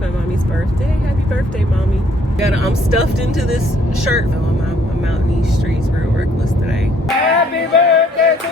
my mommy's birthday. Happy birthday, mommy. I'm stuffed into this shirt. I'm out in these streets real reckless today. Happy birthday to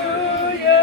you.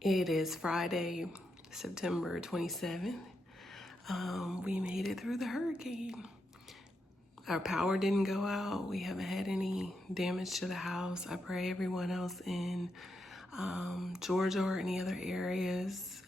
It is Friday, September 27th. We made it through the hurricane. Our power didn't go out. We haven't had any damage to the house. I pray everyone else in Georgia or any other areas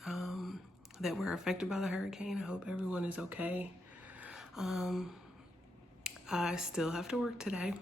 that were affected by the hurricane, I hope everyone is okay. I still have to work today,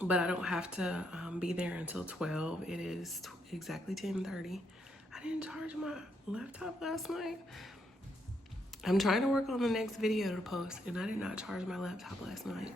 but I don't have to be there until 12. It is exactly 10:30. I didn't charge my laptop last night. I'm trying to work on the next video to post, and I did not charge my laptop last night,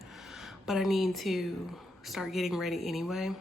but I need to start getting ready anyway.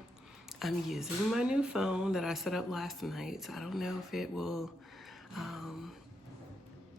I'm using my new phone that I set up last night, so I don't know if it will,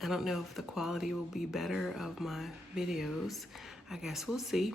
I don't know if the quality will be better of my videos. I guess we'll see.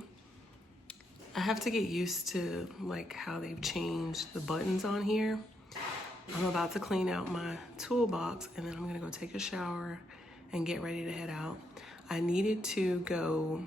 I have to get used to like how they've changed the buttons on here. I'm about to clean out my toolbox, and then I'm gonna go take a shower and get ready to head out. I needed to go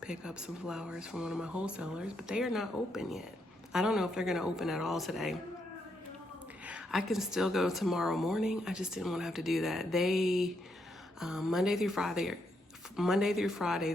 pick up some flowers from one of my wholesalers, but they are not open yet. I don't know if they're gonna open at all today. I can still go tomorrow morning. I just didn't want to have to do that. They, Monday through Friday,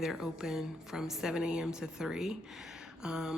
they're open from 7 a.m. to 3.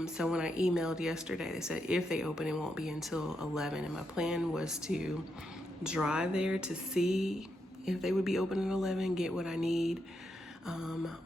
So when I emailed yesterday, they said if they open, it won't be until 11. And my plan was to drive there to see if they would be open at 11, get what I need,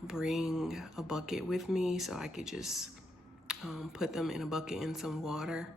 bring a bucket with me so I could just put them in a bucket in some water.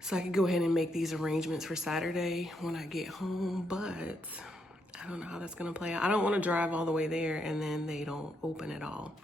So I could go ahead and make these arrangements for Saturday when I get home, but I don't know how that's gonna play out. I don't wanna drive all the way there and then they don't open at all.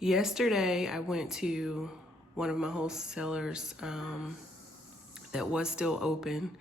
Yesterday, I went to one of my wholesalers that was still open,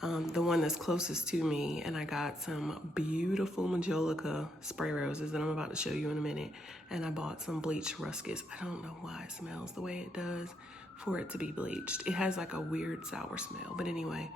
the one that's closest to me, and I got some beautiful Majolica spray roses that I'm about to show you in a minute, and I bought some bleached ruscus. I don't know why it smells the way it does for it to be bleached. It has like a weird sour smell, but anyway,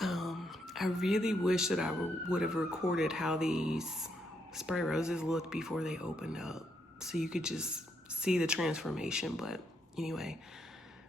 I really wish that I would have recorded how these spray roses looked before they opened up, so you could just see the transformation. But anyway,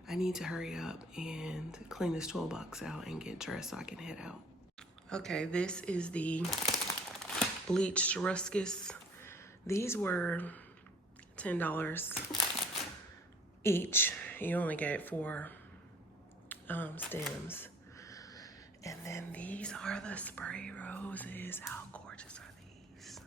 I need to hurry up and clean this toolbox out and get dressed so I can head out. Okay, this is the bleached ruscus. These were $10 each. You only get 4 stems. And then these are the spray roses. How gorgeous are these?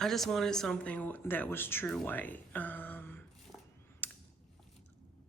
I just wanted something that was true white.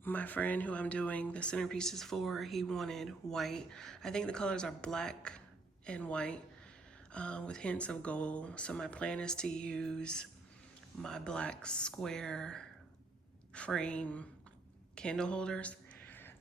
My friend who I'm doing the centerpieces for, he wanted white. I think the colors are black and white with hints of gold. So my plan is to use my black square frame candle holders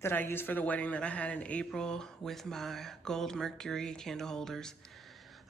that I used for the wedding that I had in April with my gold Mercury candle holders.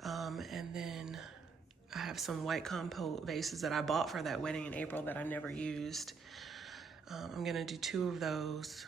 And then I have some white compote vases that I bought for that wedding in April that I never used. I'm gonna do 2 of those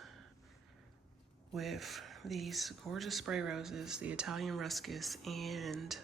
with these gorgeous spray roses, the Italian ruscus, and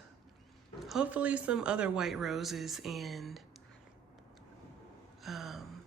hopefully some other white roses and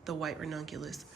the white ranunculus.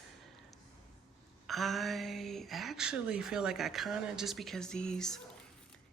I actually feel like I kinda, just because these,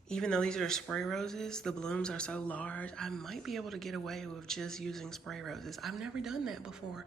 even though these are spray roses, the blooms are so large, I might be able to get away with just using spray roses. I've never done that before,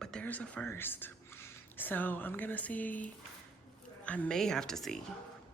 but there's a first. So I'm gonna see, I may have to see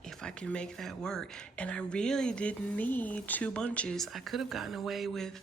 if I can make that work. And I really didn't need 2 bunches. I could have gotten away with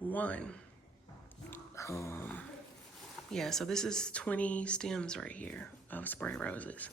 1. Yeah, so this is 20 stems right here of spray roses.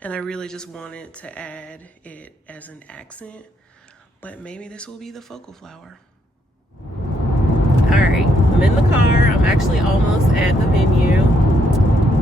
And I really just wanted to add it as an accent, but maybe this will be the focal flower. All right, I'm in the car. I'm actually almost at the venue.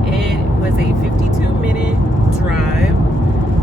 It was a 52-minute drive.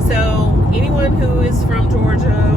So anyone who is from Georgia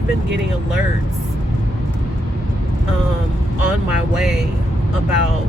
I've been getting alerts on my way about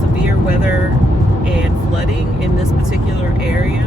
severe weather and flooding in this particular area.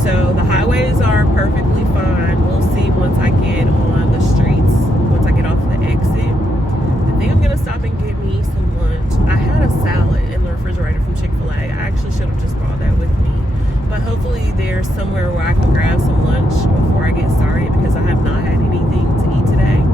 So the highways are perfectly fine. We'll see once I get on the streets, once I get off the exit. I think I'm gonna stop and get me some lunch. I had a salad in the refrigerator from Chick-fil-A. I actually should have just brought that with me. But hopefully there's somewhere where I can grab some lunch before I get started, because I have not had anything to eat today.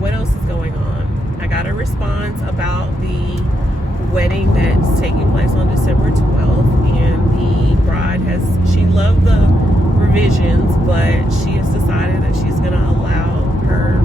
What else is going on? I got a response about the wedding that's taking place on December 12th, and the bride she loved the revisions, but she has decided that she's going to allow her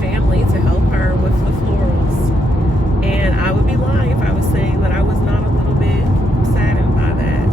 family to help her with the florals. And I would be lying if I was saying that I was not a little bit saddened by that.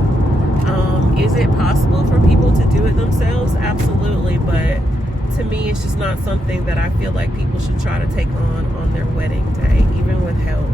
Is it possible for people to do it themselves? Absolutely, but to me, it's just not something that I feel like people should try to take on their wedding day, even with help.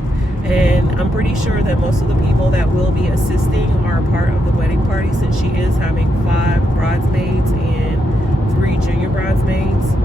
And I'm pretty sure that most of the people that will be assisting are a part of the wedding party, since she is having 5 bridesmaids and 3 junior bridesmaids.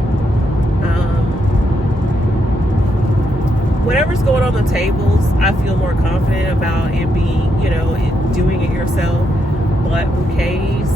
Whatever's going on the tables, I feel more confident about it being, doing it yourself. But bouquets,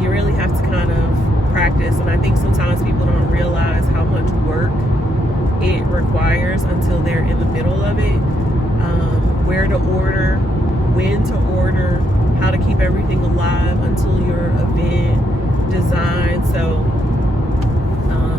you really have to kind of practice, and I think sometimes people don't realize how much work it requires until they're in the middle of it. Where to order, when to order, how to keep everything alive until your event design. So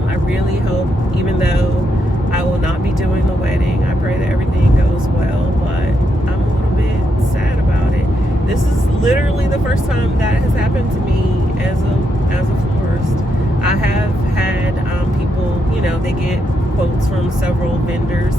I really hope, even though I will not be doing the wedding, I pray that everything goes well, but I'm a little bit sad about it. This is literally the first time that has happened to me as a florist. I have had people, they get quotes from several vendors,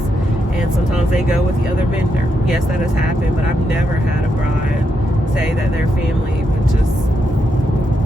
and sometimes they go with the other vendor. Yes, that has happened, but I've never had a bride say that their family would just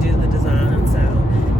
do the design. So,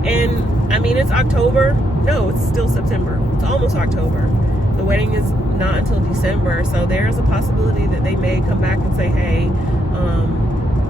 and I mean, it's October. No, it's still September. It's almost October. The wedding is not until December, so there's a possibility that they may come back and say, hey,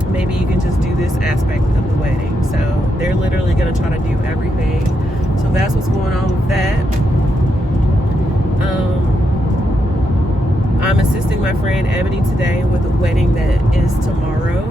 maybe you can just do this aspect of the wedding. So they're literally going to try to do everything. So that's what's going on with that. I'm assisting my friend Ebony today with a wedding that is tomorrow.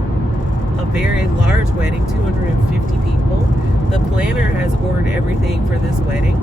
A very large wedding, 250 people. The planner has ordered everything for this wedding.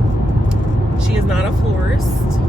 She is not a florist.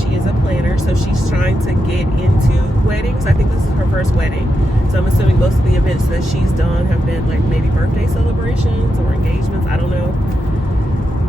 She is a planner, so she's trying to get into weddings. I think this is her first wedding. So I'm assuming most of the events that she's done have been like maybe birthday celebrations or engagements. I don't know.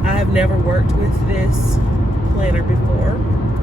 I have never worked with this planner before.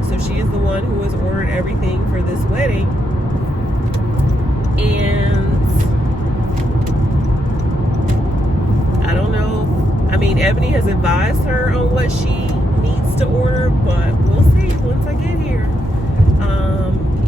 So she is the one who has ordered everything for this wedding. And I don't know. I mean, Ebony has advised her on what she needs to order, but we'll see once I get here.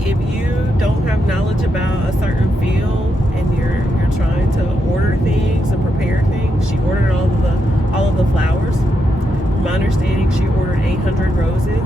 If you don't have knowledge about a certain field and you're trying to order things and prepare things, she ordered all of the flowers. From my understanding, she ordered 800 roses.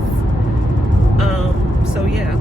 So yeah,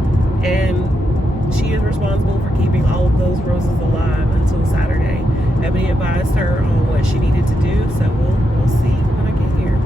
and she is responsible for keeping all of those roses alive until Saturday. Ebony advised her on what she needed to do, so we'll see when I get here.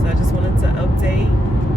So I just wanted to update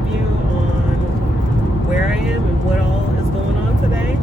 you on where I am and what all is going on today.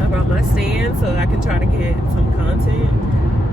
I brought my stand so I can try to get some content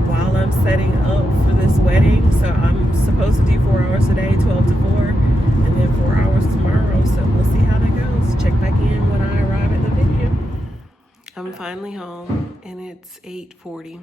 while I'm setting up for this wedding. So I'm supposed to do 4 hours today, 12 to 4, and then 4 hours tomorrow. So we'll see how that goes. Check back in when I arrive at the venue. I'm finally home, and it's 8:40.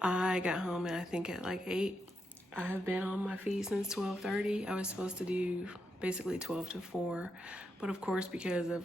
I got home, and I think at like 8. I have been on my feet since 12:30. I was supposed to do basically 12 to 4, but of course, because of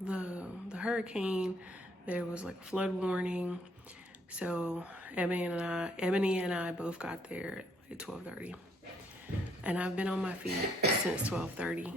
the hurricane, there was like a flood warning. So Ebony and I both got there at 12:30, and I've been on my feet since 12:30.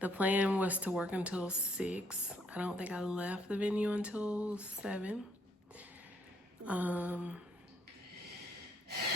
The plan was to work until 6. I don't think I left the venue until 7.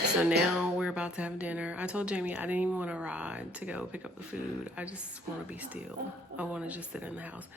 So now we're about to have dinner. I told Jamie I didn't even want to ride to go pick up the food. I just want to be still. I want to just sit in the house.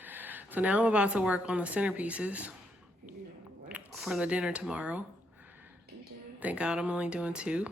So now I'm about to work on the centerpieces for the dinner tomorrow. Thank God I'm only doing 2.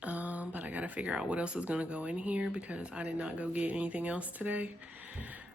But I gotta figure out what else is gonna go in here because I did not go get anything else today.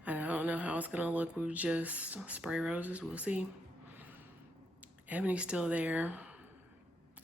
And I don't know how it's gonna look with just spray roses. We'll see. Ebony's still there.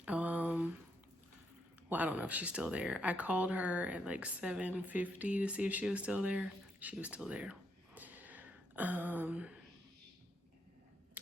Well, I don't know if she's still there. I called her at like 7:50 to see if she was still there. She was still there.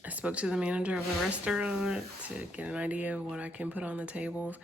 I spoke to the manager of the restaurant to get an idea of what I can put on the tables.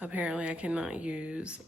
Apparently I cannot use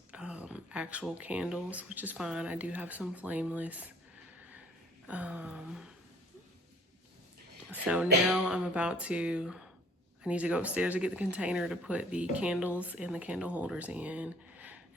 actual candles, which is fine. I do have some flameless. So now I need to go upstairs to get the container to put the candles and the candle holders in.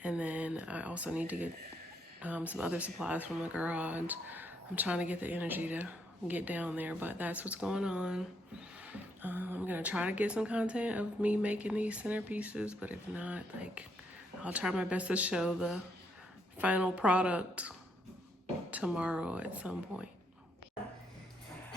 And then I also need to get some other supplies from the garage. I'm trying to get the energy to get down there, but that's what's going on. I'm gonna try to get some content of me making these centerpieces, but if not, like, I'll try my best to show the final product tomorrow at some point.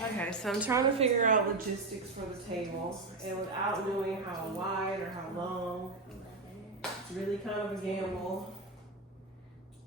Okay, so I'm trying to figure out logistics for the table, and without knowing how wide or how long, it's really kind of a gamble.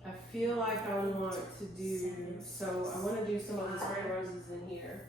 I feel like I want to do, so I want to do some of the spray roses in here,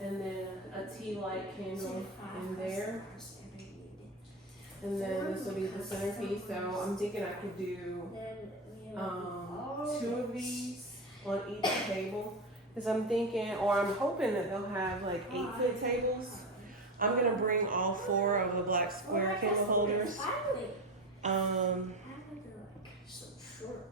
and then a tea light candle in there, and then this will be the centerpiece. So I'm thinking I could do 2 of these on each table, because I'm thinking, or I'm hoping that they'll have like 8-foot tables. I'm gonna bring all 4 of the black square candle holders.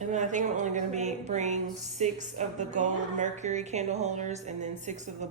And then I think I'm only going to bring 6 of the gold Mercury candle holders and then 6 of the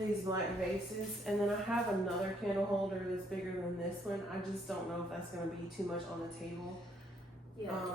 these black vases. And then I have another candle holder that's bigger than this one. I just don't know if that's going to be too much on the table.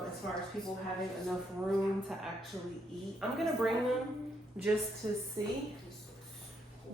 As far as people having enough room to actually eat. I'm going to bring them just to see.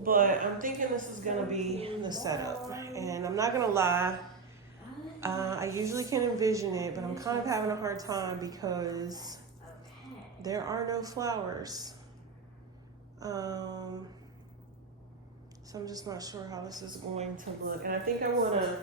But I'm thinking this is going to be the setup. And I'm not going to lie. I usually can envision it, but I'm kind of having a hard time because there are no flowers. So I'm just not sure how this is going to look. And I think I want to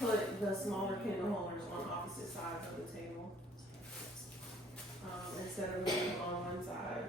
put the smaller candle holders on opposite sides of the table instead of being on one side.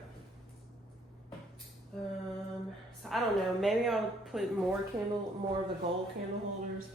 So I don't know, maybe I'll put more of the gold candle holders.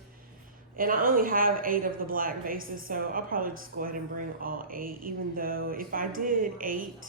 And I only have 8 of the black vases, so I'll probably just go ahead and bring all 8, even though if I did 8,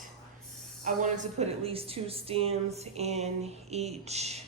I wanted to put at least 2 stems in each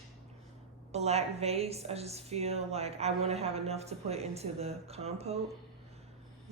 black vase. I just feel like I want to have enough to put into the compote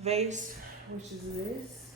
vase, which is this.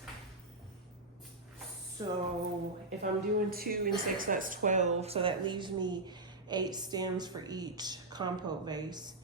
So if I'm doing 2 and 6, that's 12. So that leaves me 8 stems for each compote vase,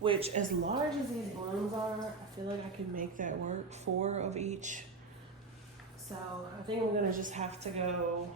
which, as large as these blooms are, I feel like I can make that work, 4 of each. So I think I'm gonna just have to go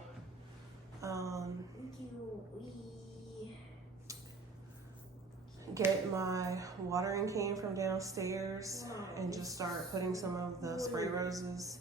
get my watering can from downstairs and just start putting some of the spray roses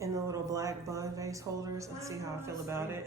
in the little black bud vase holders and see how I feel about it.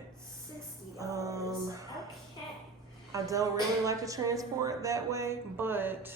I don't really like to transport that way, but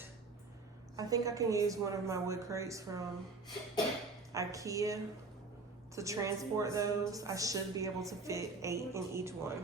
I think I can use one of my wood crates from IKEA to transport those. I should be able to fit 8 in each one.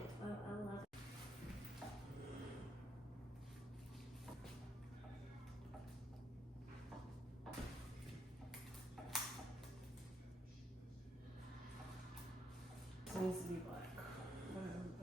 It needs to be black.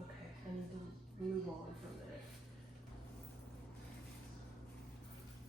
Okay, I need to move on from that.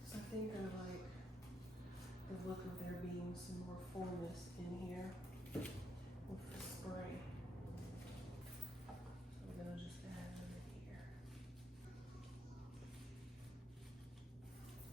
So I think I like the look of there being some more fullness in here with the spray. So we're gonna just add them in here.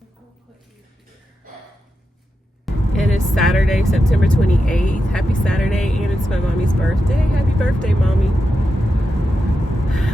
We'll put you here. It is Saturday, September 28th. Happy Saturday, and it's my mommy's birthday. Happy birthday, Mommy.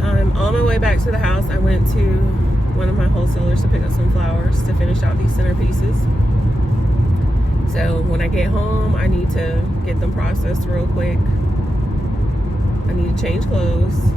I'm on my way back to the house. I went to one of my wholesalers to pick up some flowers to finish out these centerpieces. So when I get home, I need to get them processed real quick. I need to change clothes.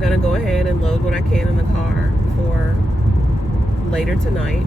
gonna go ahead and load what I can in the car for later tonight,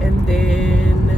and then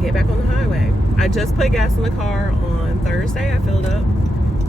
get back on the highway. I just put gas in the car on Thursday. I filled up.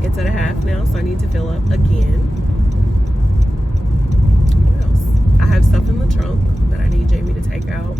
It's at a half now, so I need to fill up again. What else? I have stuff in the trunk that I need Jamie to take out.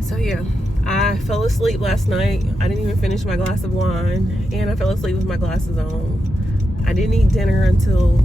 So yeah, I fell asleep last night. I didn't even finish my glass of wine, and I fell asleep with my glasses on. I didn't eat dinner until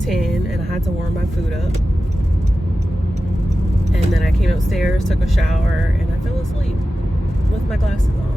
10, and I had to warm my food up. And then I came upstairs, took a shower, and I fell asleep with my glasses on.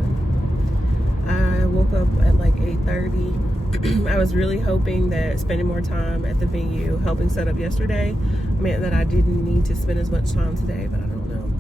I woke up at like 8:30. I was really hoping that spending more time at the venue, helping set up yesterday, meant that I didn't need to spend as much time today, but I don't know.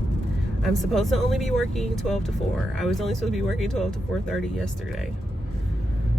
I'm supposed to only be working 12 to 4. I was only supposed to be working 12 to 4:30 yesterday.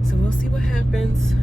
So we'll see what happens.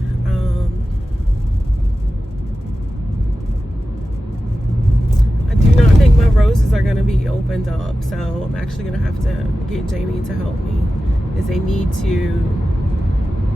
I do not think my roses are going to be opened up, so I'm actually going to have to get Jamie to help me, because they need to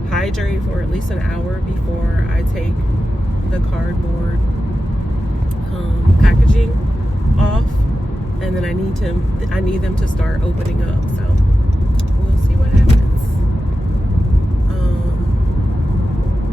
hydrate for at least an hour before I take the cardboard packaging off, and then I need them to start opening up. So we'll see what happens.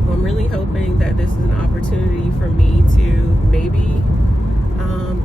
I'm really hoping that this is an opportunity for me to maybe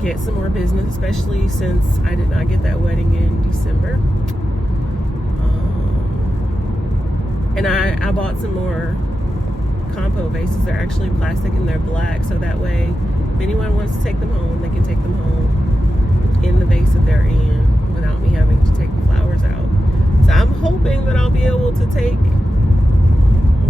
get some more business, especially since I did not get that wedding in December. And I bought some more compo vases. They're actually plastic and they're black, so that way if anyone wants to take them home, they can take them home in the vase that they're in without me having to take the flowers out. So I'm hoping that I'll be able to take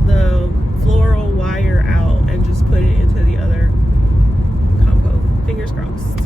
the floral wire out and just put it into the other compo. Fingers crossed.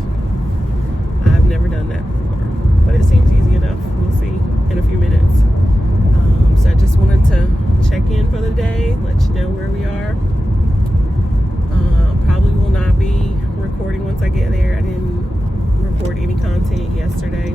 I've never done that before, but it seems easy enough. We'll see in a few minutes. So I just wanted to check in for the day, let you know where we are. Probably will not be recording once I get there. I didn't record any content yesterday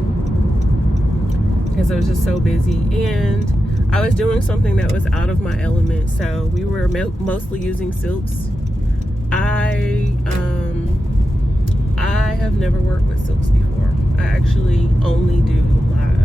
because I was just so busy, and I was doing something that was out of my element. So we were mostly using silks. I have never worked with silks before. I actually only do live.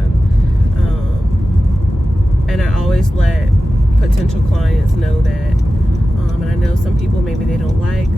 And I always let potential clients know that. And I know some people, maybe they don't like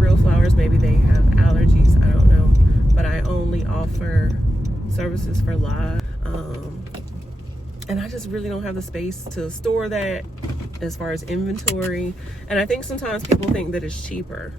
real flowers, maybe they have allergies, I don't know. But I only offer services for live. And I just really don't have the space to store that as far as inventory. And I think sometimes people think that it's cheaper.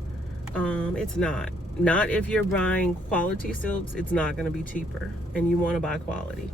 It's not. Not if you're buying quality silks, it's not going to be cheaper, and you want to buy quality.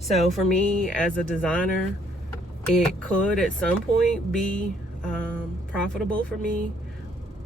So for me as a designer, it could at some point be profitable for me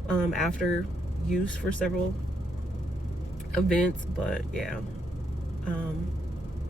after use for several events, but yeah,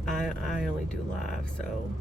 I only do live, so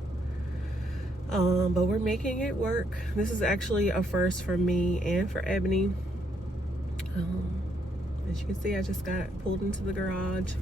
but we're making it work. This is actually a first for me and for Ebony. As you can see, I just got pulled into the garage,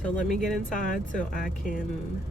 so let me get inside so I can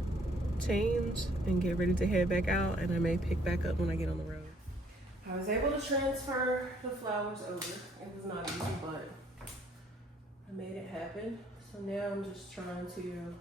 change and get ready to head back out, and I may pick back up when I get on the road. I was able to transfer the flowers over. It was not easy, but I made it happen. So now I'm just trying to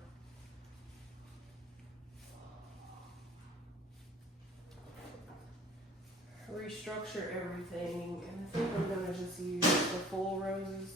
restructure everything, and I think I'm gonna just use the full roses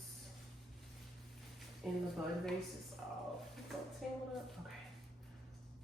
in the bud vases. Oh, it's all tangled up. Okay.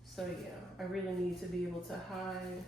So yeah, I really need to be able to hide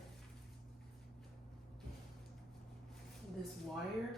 this wire.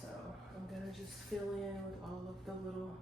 So I'm gonna just fill in with all of the little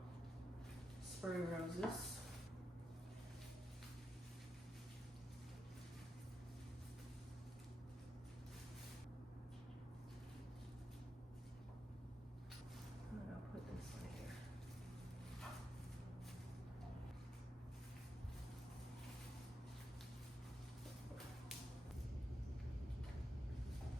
spray roses.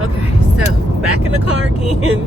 Okay, so back in the car again.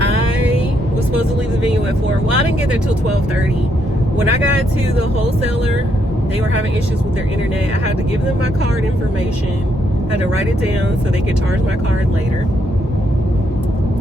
I was supposed to leave the venue at 4. Well, I didn't get there till 12:30. When I got to the wholesaler, they were having issues with their internet. I had to give them my card information. I had to write it down so they could charge my card later.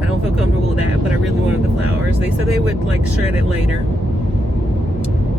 I don't feel comfortable with that, but I really wanted the flowers. They said they would like shred it later.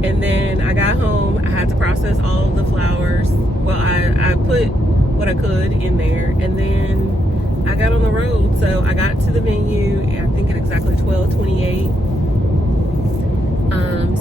And then I got home. I had to process all of the flowers. Well, I put what I could in there, and then I got on the road. So I got to the venue, I think at exactly 12:28.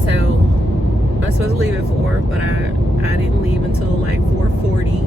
So I was supposed to leave at 4, but I didn't leave until like 4:40.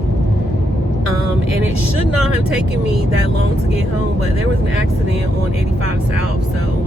And it should not have taken me that long to get home, but there was an accident on 85 South, so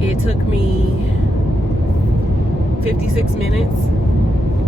it took me 56 minutes.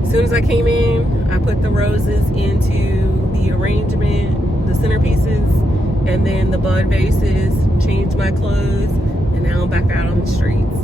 As soon as I came in, I put the roses into the arrangement, the centerpieces, and then the bud vases, changed my clothes, and now I'm back out on the streets.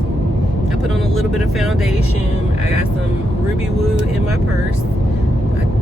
I put on a little bit of foundation. I got some Ruby Woo in my purse.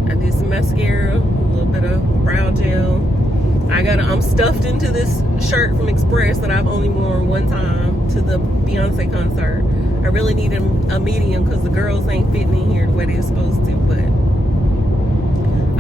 I did some mascara, a little bit of brow gel. I'm stuffed into this shirt from Express that I've only worn one time to the Beyonce concert. I really need a medium because the girls ain't fitting in here the way they're supposed to, but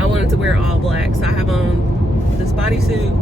I wanted to wear all black. So I have on this bodysuit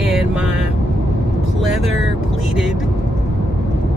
and my pleather pleated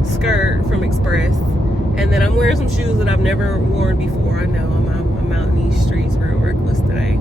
skirt from Express. And then I'm wearing some shoes that I've never worn before. I know I'm out in these streets real reckless today.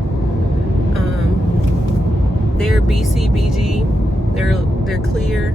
They're BCBG. They're clear,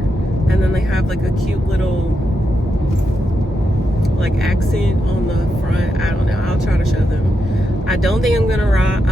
and then they have like a cute little like accent on the front. I don't know. I'll try to show them. I don't think I'm gonna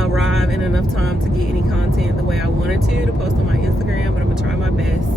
arrive in enough time to get any content the way I wanted to post on my Instagram, but I'm gonna try my best.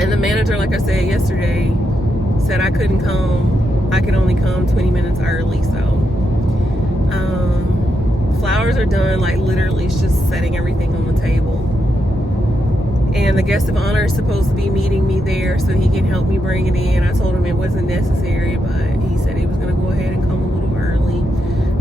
And the manager, like I said yesterday, said I couldn't come. I could only come 20 minutes early. So flowers are done. Like literally, it's just setting everything on the table. And the guest of honor is supposed to be meeting me there so he can help me bring it in. I told him it wasn't necessary, but he said he was going to go ahead and come a little early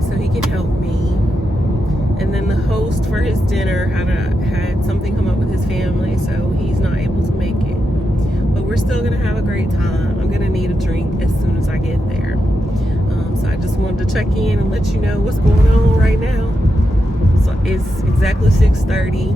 so he can help me. And then the host for his dinner had something come up with his family, so he's not able to make it. But we're still going to have a great time. I'm going to need a drink as soon as I get there. So I just wanted to check in and let you know what's going on right now. So it's exactly 6:30.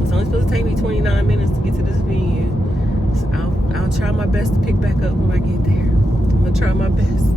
It's only supposed to take me 29 minutes to get to this venue. So I'll try my best to pick back up when I get there. I'm gonna try my best.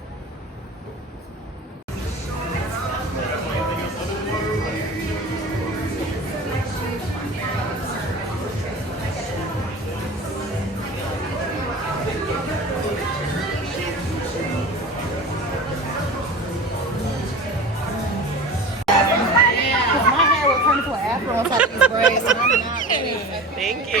Thank you.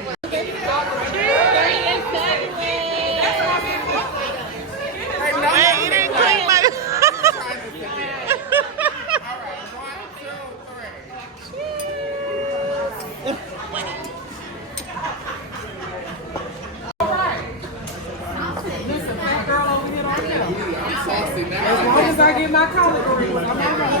As long as I get my collard greens, I'm all right.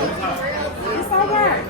It's all right.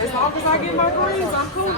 As long as I get my greens, I'm cool.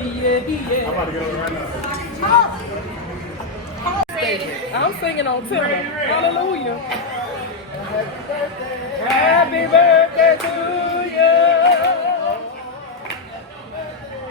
Yeah. I'm about to go right now. I'm singing on tenor. Hallelujah. Happy birthday to you.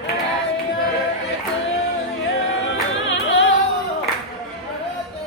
Happy birthday to you.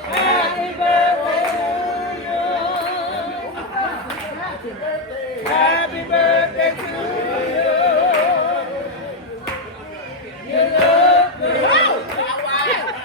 Happy birthday to you. Happy birthday to you. You look good.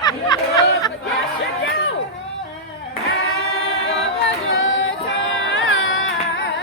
You look good. Yes, you do. Have a good time.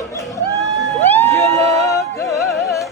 You look good.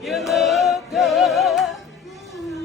You look good.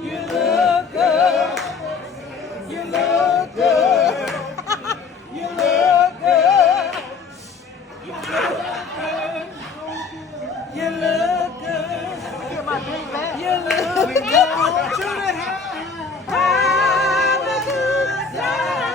You look good. You look good. You look good. You look good. You look good. Get my drink back. You look good. Have a good time.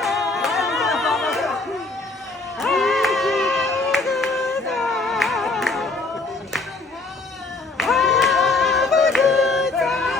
Have a good time.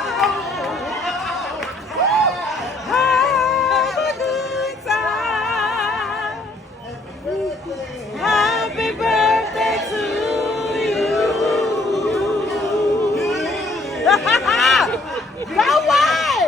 Have a good time. Happy birthday to you. No way!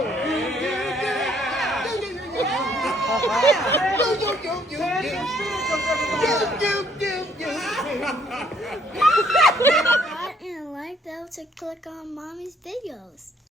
And like those to click on mommy's videos.